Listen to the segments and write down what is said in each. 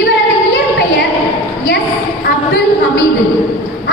இவரது இயற்பெயர் எஸ். அப்துல் ஹமீது.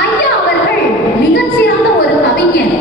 ஐயா அவர்கள் மிகச்சிறந்த ஒரு கவிஞர்,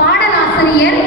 பாடலாசிரியர்,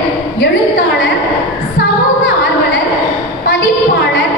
எழுத்தாளர், சமூக ஆர்வலர், பதிப்பாளர்,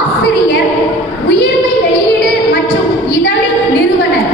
ஆசிரியர், உயிர்மை வெளியீடு மற்றும் இதழின் நிறுவனர்.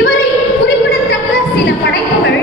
இவரை குறிப்பிடத்தக்க சில படைப்புகள்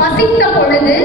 பசித்த பொழுது,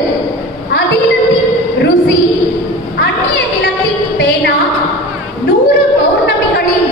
அதிலத்தின் ருசி, அந்நிய நிலத்தின் பேனா, 100 பௌர்ணமிகளின்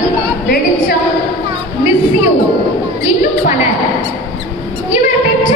வெளிச்சம், மிஸ் யூ, இன்னும் பல. இவர் பெற்ற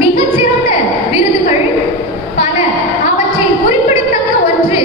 மிகச்சிறந்த விருதுகள் பல. அவற்றில் குறிப்பிடத்தக்க ஒன்று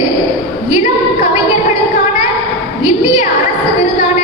இளம் கவிஞர்களுக்கான இந்திய அரசு விருதான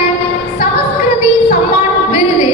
சமஸ்கிருதி சம்மான் விருது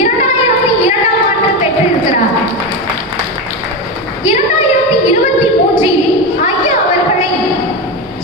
2002ஆம் ஆண்டு பெற்றிருக்கிறார். 2023இல் ஐயா அவர்களை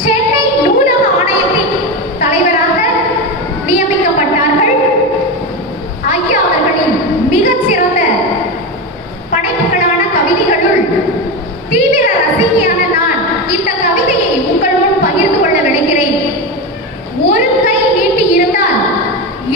சென்னை நூலக ஆணையத்தின் தலைவராக நியமிக்கப்பட்டார்கள். ஐயா அவர்களின் மிகச்சிறந்த படைப்புகளான கவிதைகளுள் தீவிர ரசிகையான நான் இந்த கவிதையை உங்கள் முன் பகிர்ந்து கொள்ள விளைகிறேன். ஒரு கை நீட்டி இருந்தால்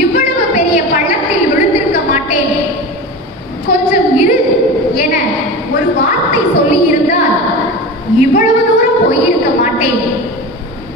இவ்வளவு பெரிய பள்ளத்தில் விழுந்திருக்க மாட்டேன். கொஞ்சம் இரு என ஒரு வார்த்தை சொல்லி இருந்தால் இவ்வளவு தூரம் போயிருக்க மாட்டேன்.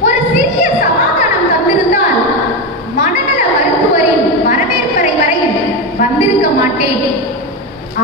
ஒரு சிறிய சமாதானம் தந்திருந்தால் மனநல மருத்துவரின் வரவேற்பறை வரை வந்திருக்க மாட்டேன்.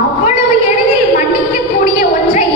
அவ்வளவு எளிதில் மன்னிக்கக்கூடிய ஒன்றை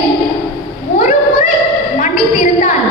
ஒரு முறை மன்னித்திருந்தால்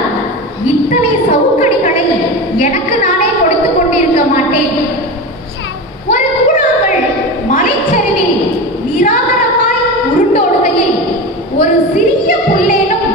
இத்தனை சவுக்கடிகளை எனக்கு நானே கொடுத்துக் கொண்டிருக்க மாட்டேன். ஒரு கூழாங்கல் மலைச்சரிவில் நிராகரமாய் உருண்டோடுகையில் ஒரு சிறிய புல்லேனும்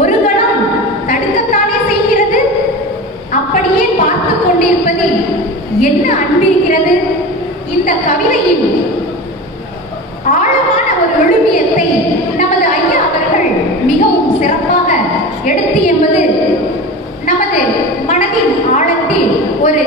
ஒரு கணம் தடுக்கத்தானே செய்கிறது. அப்படியே பார்த்து கொண்டிருப்பதில் என்ன அன்பிருக்கிறது. இந்த கவிதையின் ஆழமான ஒரு விழுமியத்தை நமது ஐயா அவர்கள் மிகவும் சிறப்பாக எடுத்து என்பது நமது மனதின் ஆழத்தில் ஒரு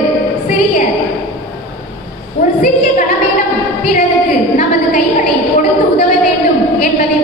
சிறிய கணமேலும் பிறருக்கு நமது கைகளை கொடுத்து உதவ வேண்டும் என்பதை